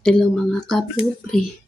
Hello mga kapobre.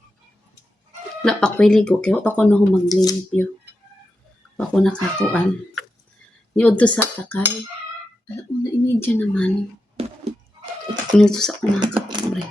Wala pa ko'y ligo kaya wa pa ko na maglimpyo. Wa ko nakakuan. Yun to sa takay. Alam mo na imedya naman. Nito sa ako mga kapobre.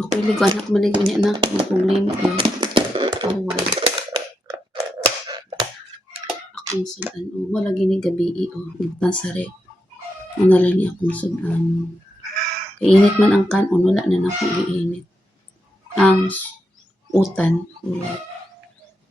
Wa ko'y ligo anak maligo niya na kung limpyo. Away. Akong sudan. Wala gini gabi magpansare. Ano lang niya akong sudan. Kainit man ang kanon, wala na na akong iinit. Ang utan. Ulit.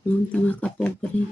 Tama ka pobre.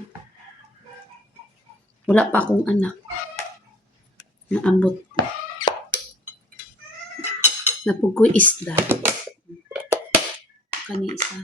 Wala pa akong anak. Naambot. Napugoy isda. Kani isa.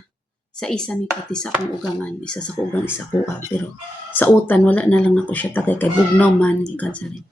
Sa isa may pati sa akong ugangan. Isa sa ugang isa kuha. Pero sa utan, wala na lang ako siya tagay. Kay bugnaw man. Gikan sa rin.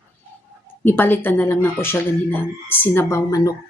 Ipalitan na lang ako siya ganina. Sinabaw manok.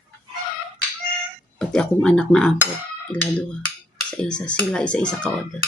Pati akong anak na ako. Ilaluwa. Sa isa. Sila isa-isa ka order.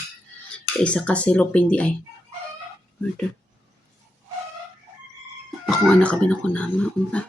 Sa isa kasi lopin di ay. Order. Akong anak kabin ako nama. Unta.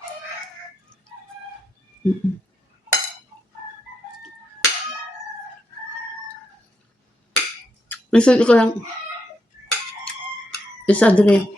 Isang ko lang. Isa dire.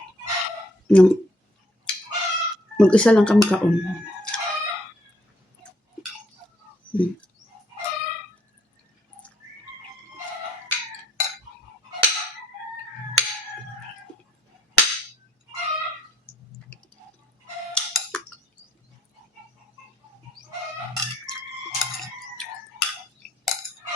Mag-isa lang kami kaon.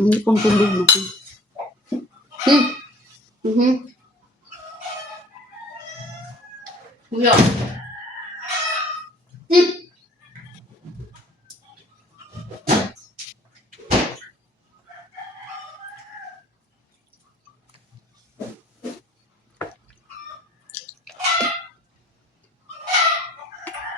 Hindi kong tubig mo. Kuya.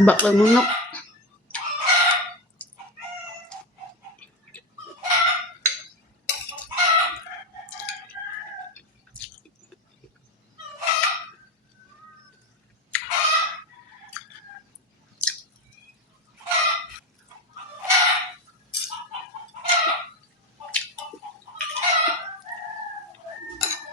Bakla mo na.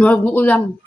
Mag-uulam.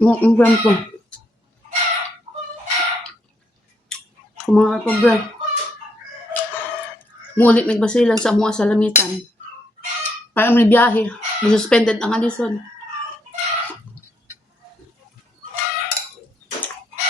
Mag-uulam po. Kumain po ba? Ngulit nagbasilan sa mga salamitan. Parang may biyahe. Suspended ang alison.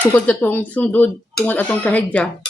Sukod ka itong sundod. Tungod atong kahedya.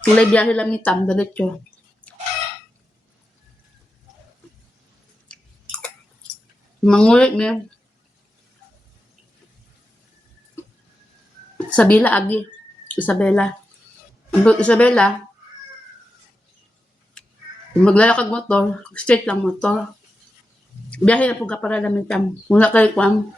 Tulay biyahe lamitan. Dalit yun. Mangulit niya. Isabela agi. Isabela. Isabela, kung maglalakad motor, straight lang motor. Biyahe na po ka para lamitan. Mula kay Kwam,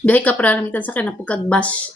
biyahe ka para lamitan sa kanya po kag bus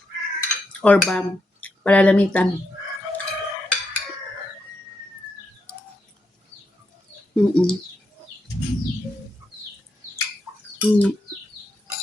or van para lamitan.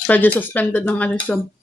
Kaya suspended ng alisyon.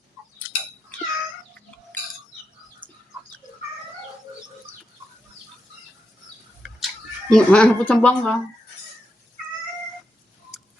Ano po sa buwang ka?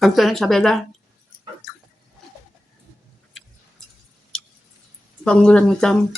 Ang tanong sa Bella. Pangulan mo tam.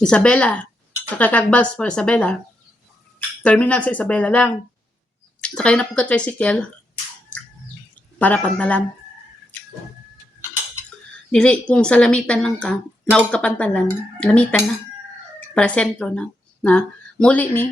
Isabela. Kakakagbas for Isabela. Terminal sa Isabela lang. Sakay na po ka tricycle para pantalan. Dili, kung sa lamitan lang ka, naog ka pantalan, lamitan na. Para sentro na. Na, muli ni,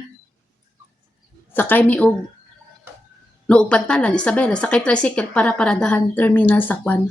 sakay mi og noog pantalan, Isabela, sakay tricycle para paradahan terminal sa Kwan.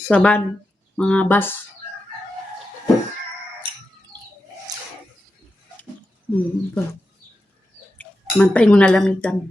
Sa van, mga bus. Mantay mo na lamitan.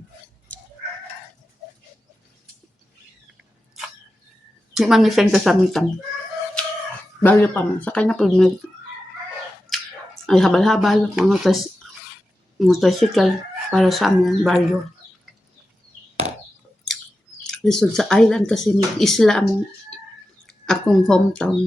Di man isang kasamitan. Bago pa man. Sakay na po ay habal-habal, mga tricycle para sa aming baryo. Lisod sa island kasi ni isla among akong hometown.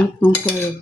Akong kayo.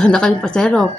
Handa kayong pasero.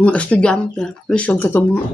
Mga estudyante. Lisod ka ito mga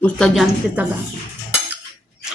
estudyante taga.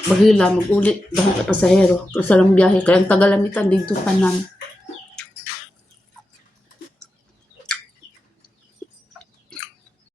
Bahila, mag-ulit dahil ka pasahero. Kasi lang biyahe. Kaya ang tagalamitan dito pa namin.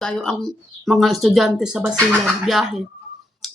Tayo ang mga estudyante sa Basilan, biyahe.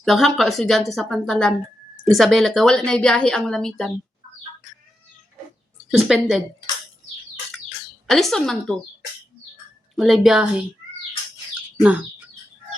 Laghang ka estudyante sa Pantalan, Isabela, kaya wala na biyahe ang lamitan. Suspended. Alison man to. Wala biyahe. Na.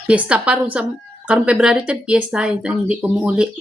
Fiesta pa ron sa karong February 10, fiesta eh. Hindi ko muuli.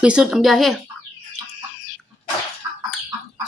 Pisod ang biyahe.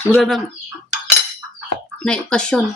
Wala nang na okasyon.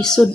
Isod.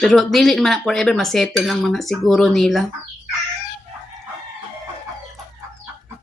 Pero dili naman forever masete lang mga siguro nila.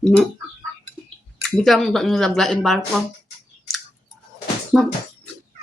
No. Biglang nilaglaing barko. No.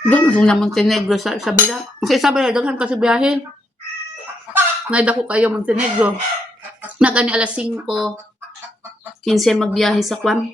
Doon yung naman Montenegro sa Isabela. Sa Isabela, daghan kasi biyahe. Naida ko kayo Montenegro. Nagani alas 5, 15 magbiyahe sa Kwan.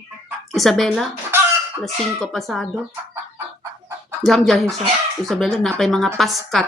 Isabela. Alas 5 pasado. Jam biyahe sa Isabela na pa'y mga paskat.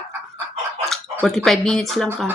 45 minutes lang ka.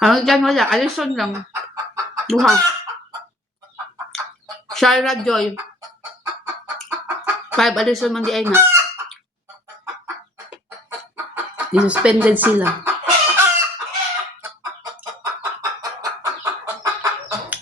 Hanggang dyan wala. Alison lang. Duha. Shira Joy. 5 Alison man di ay na. Suspended sila.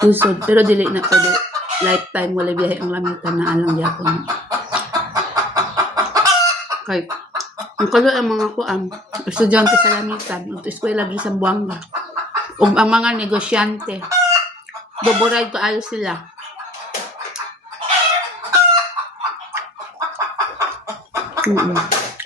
Usod. Pero dili na pwede. Lifetime wala biyahe ang lamitan na alang yapon. Kay ang kalo ang mga kuang estudyante sa lamitan ug eskwela di sa Buanga ug ang mga negosyante boboray ko ayo sila.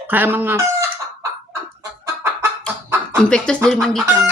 Kaya mga infectious dili man gikan.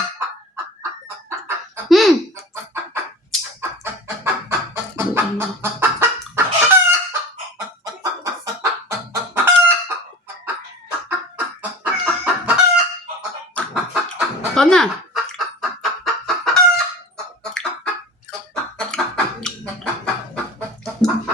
Ito na.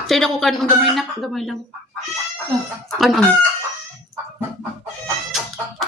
Sa'yo ko kanon gamay na. Gamay lang. Kanon.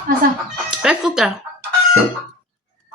Asa? Rice cooker.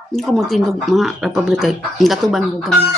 Hindi ko mo tindog mga republikay. Ang katubang mo gamay.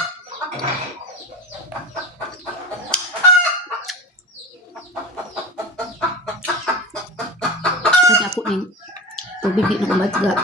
Kasi ako ning tubig di na kumbaga.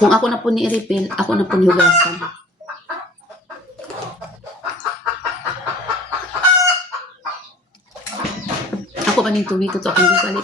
Kung ako na po ni i-refill, ako na po ni hugasan. kaning tubig ko to akong gipalit.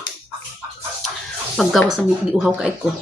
Paggawas sa mga uhaw kay ko.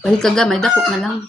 Balik ka gamay, dako na lang.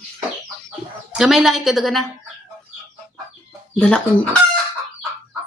Gamay lang ikadaga na. Dala kong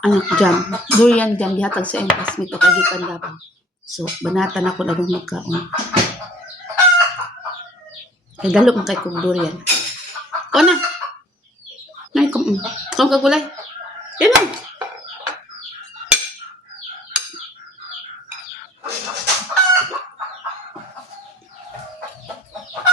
anak jam. Durian jam gihatag sa Empas may kagikan labang. So, banatan ako na rin magkaon. Kaya dalo mo kay kong durian. O na. Ay, kung kagulay. Yan na.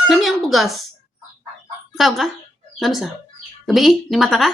Nami ang bugas. Ikaw ka? Ano sa? Gabi? Ni mata ka?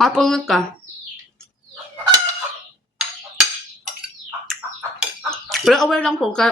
Hapon ka. Pero aware lang po ka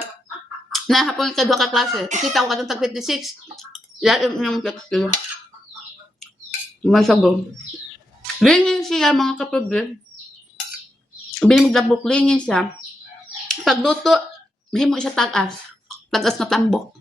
na hapon ka 2 ka klase. Kita ko ka ng tag 56. Yan yung kilo. Masabog. Lingin siya mga kapatid. Binigdabok lingin siya. Pagluto, mahimo siya tagas. Tagas na tambok.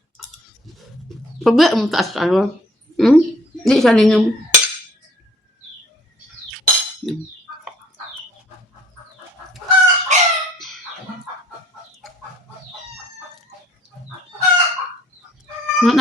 Pagluto mo taas kayo. Hindi siya linyong.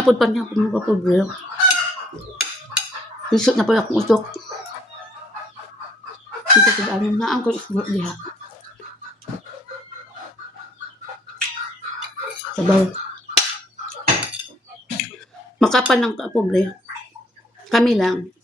Napod pa niya kung magpapabrew. Isot na pala akong utok. Ito ko daanin na ang kong diha. Sabaw. Makapal ng kapobre. Kami lang.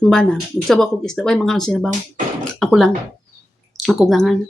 Tumba na. Magsabaw kong isda. Ay, mga sinabaw. Ako lang. Ako gangan.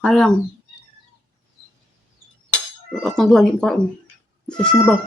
Kayang. Akong duwagin paong. Sinabaw.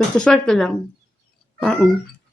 Swerte lang. Paong.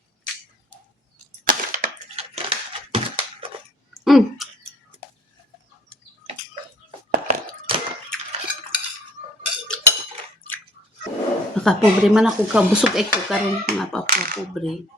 Nakapobre man ako ka. Busog ay ko karon mga papobre.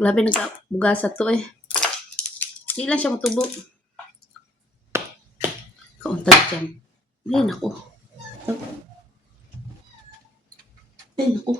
Labi nagkabugasa to eh. Di lang siya matubo. Kauntag dyan. Ay, naku. Ay, naku.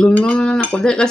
Lulungan na ako. Dalo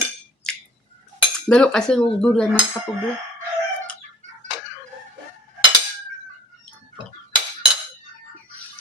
kasi durian mga kapobre.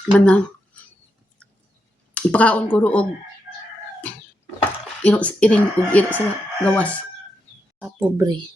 Mana. Ipakaon ko roog. Iro sa gawas. Kapobre.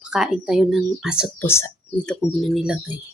Pakain tayo ng asot pusa. Dito ko muna nilagay.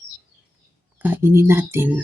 Kainin natin.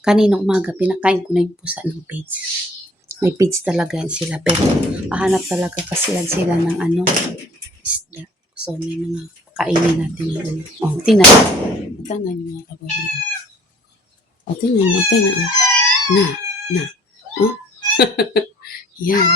Kanina umaga, pinakain ko na yung pusa ng page. May page talaga yan sila. Pero, ahanap talaga kasi yan sila ng isda. So, may mga kainin natin yung tingnan. Tingnan nyo mga kapobre. Tingnan nyo. Na. Yan.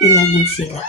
Ilan yan sila.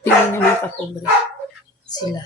Tingnan nyo mga kapobre. Sila.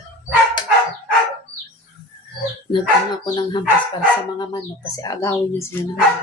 Nagano ako ng hampas para sa mga manok kasi agawin niya sila ng manok.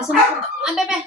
Asa mo ko ba? Bebe!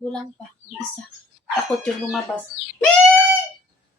Kulang pa. Isa. Takot yung lumabas.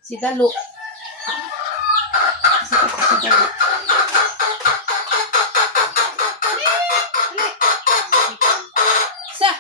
Si Dalo. Si Dalo. Isa.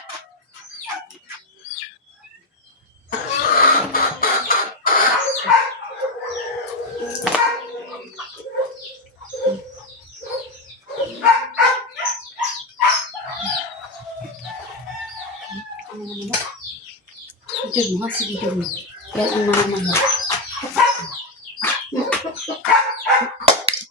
Video mo, si video mo. Yan ang mga manok.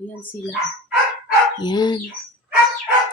Yan sila. Yan.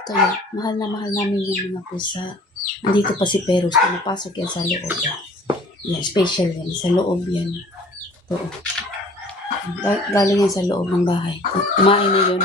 Kaya, mahal na mahal namin yung mga pusa. Andito pa si Peros. Pumapasok yan sa loob. Yan, special yan. Sa loob yan. Ito. Galing yan sa loob ng bahay. Kumain na yun.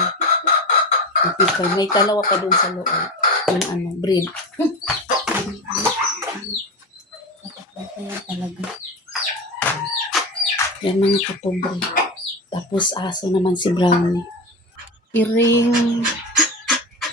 May dalawa pa dun sa loob. Yung breed. Yan talaga. Yan mga kapobre. Tapos aso naman si Brownie. Iring.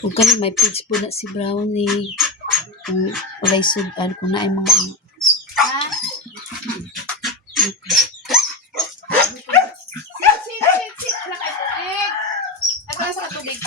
Kung kani may page po na si Brownie. Kung walay sudan, kung na ay mga ha? Sit. Wala kayo tubig. Wala sa tubig.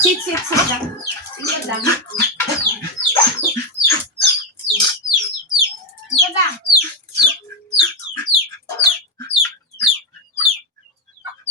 Sit lang. Tingnan lang. Tingnan lang.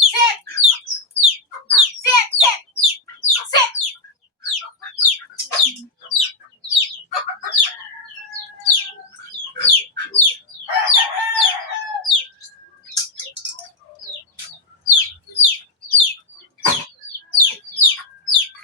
Sit! Sit!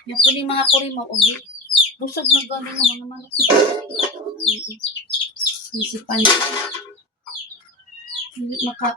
Yan po ni mga kuri mo, ugi. Busog na galing ng mga manok si municipal. Hindi maka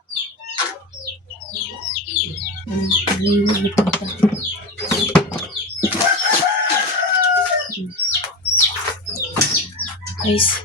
guys,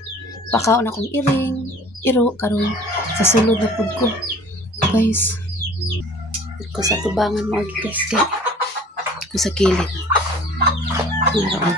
pakaon akong iro karon sa sulod na pod ko. Guys, ko sa tubangan mo guys kay ko sa kilid. Naroon.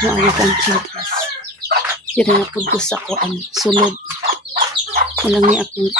Naayot ang chicas. Kira na po sa kuan. Sunod. Walang niya akong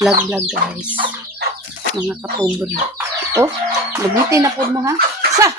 vlog guys. Mga kapobre. Oh, mabuti na po mo ha. Sa!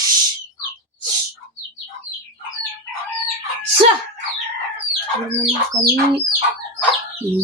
Shhh! Sa! Ano na kani?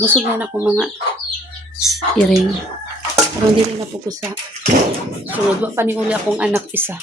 Busog na ako mga iring. Pero hindi rin na po ko sa sunod. Panihuli akong anak isa.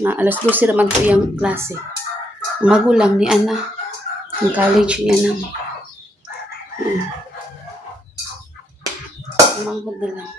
Na alas 12 naman po yung klase. Magulang ni Ana. Ang college niya na. Manghod na lang.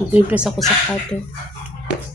Mag-impress ako sa kato.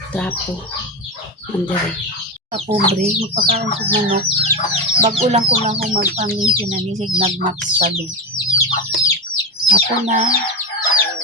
Trapo. Andere. Kapobre. Magpakaroon sa manok. Bago lang ko lang kung magpanglinti na nilig nagmax sa loob. Ako na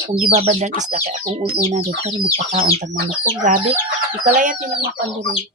kung gibabandang isda kaya akong una doon pero magpakaon tag manok ko. Grabe. Ikalayat nilang mapandiri.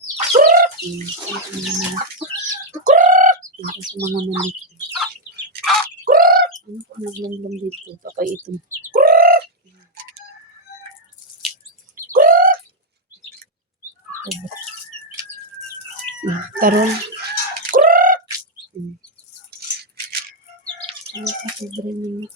Ito sa mga manok. Ano ko naglumlum dito? Papay ito. Taron. Ano ka pobre niyo?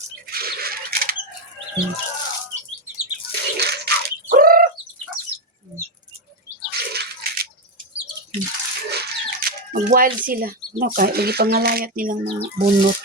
Mag-wild sila. No, kahit lagi pangalayat nilang mga bunot.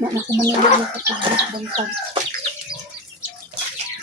Wala ko manilog na kapag bangkag.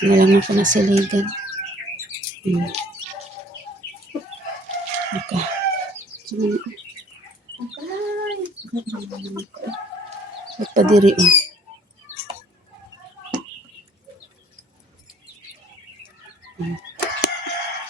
Walang ako nasiligan. Okay. Magpadiri oh.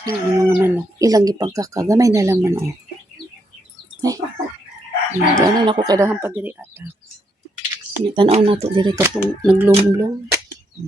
Mga manok. Ilang ipagkakagamay na lang man oh. Ano na ako kailangan padiri ata. Tanaw na to diri katong naglumlum.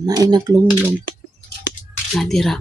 Naay naglumlum. Nadira.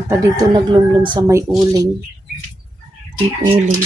Ata dito naglumlum sa may uling. May uling.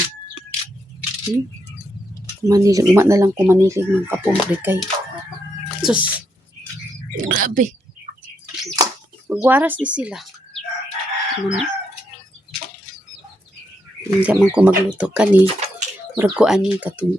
Manilig. Uma na lang kumanilig mga kapobre kay. Sus. Grabe. Magwaras di sila. Hindi man ko magluto kani. Murag ko ani katong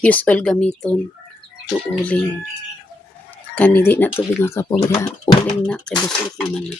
use oil gamiton. To uling. Kani di na tubig nga kapobre. Uling na. Kay buslit naman na.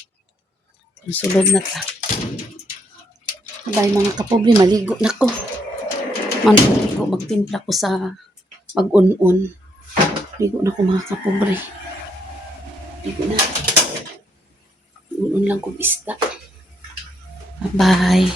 Sulod na ta. Abay mga kapobre, maligo na ko. Man ko magtimpla ko sa mag-un-un. Ligo na ko mga kapobre. Ligo na. Un-un lang kong isda. Bye.